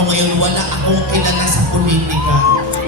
ako ngayon, wala akong kilala sa politika.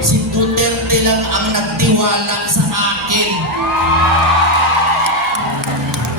Si Duterte lang ang nagtiwala sa akin.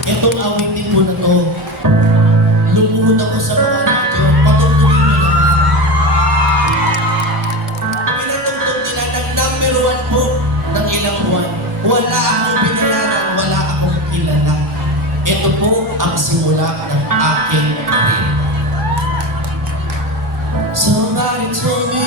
Itong awitin po na to, lumuhod ako sa mga radyo, patutulin mo naman. Pinatugtog nila ng number 1 po ng ilang buwan. Wala akong binayaran, wala akong kilala. Ito po ang simula ng aking career. Somebody told me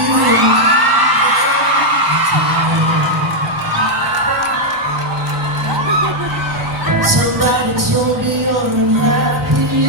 somebody told me you're unhappy,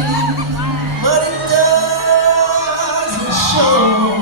but it doesn't show.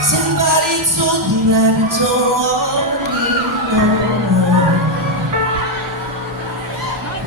Somebody told me that you don't want me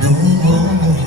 no more.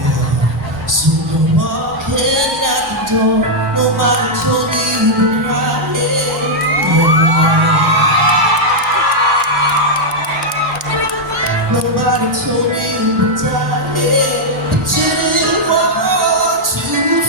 So you're walking out the door. Nobody told me you were crying. Nobody told me you were dying, but you didn't want to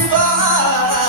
fight.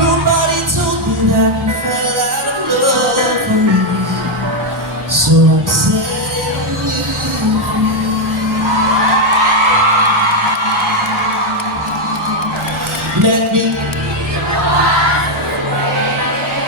Nobody told me that you fell out of love for me, so I'm setting you free. Let me,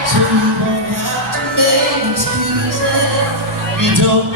so you won't have to make excuses. We don't.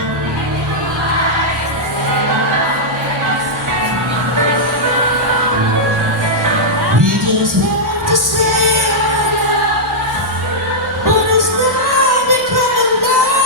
We just have to say our love, but it's not becoming mine.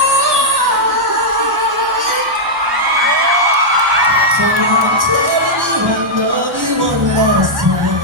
So I'm telling you I love you one last time.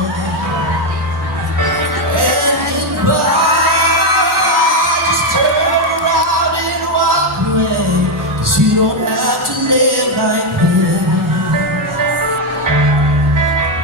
You don't have to live like this.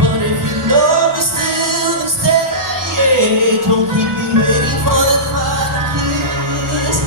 But if you love me still, then stay. Don't keep me waiting for the final kiss.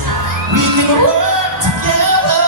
We can work together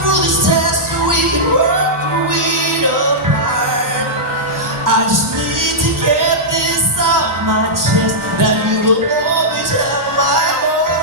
through this test, so we can work through it apart. I just need to get this off my chest, that you will always have my heart.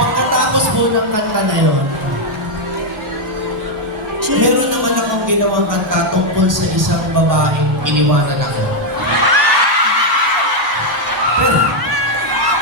Pagkatapos po ng kanta na yun, meron naman akong ginawang kanta tungkol sa isang babaeng iniwanan ako.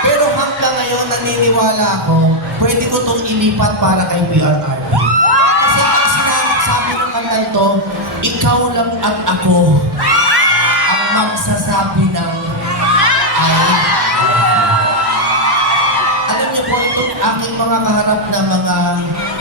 Pero hanggang ngayon naniniwala ako, pwede ko itong ilipat para kay PRRD. Kasi ang sinasabi ng kanta to, ikaw lang at ako ang magsasabi ng alam niyo po, itong aking mga kaharap na mga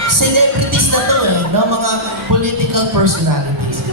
celebrities na to no? Mga political personalities.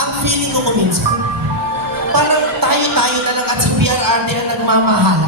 Ang feeling ko minsan, parang tayo-tayo na lang at si PRRD ang nagmamahala.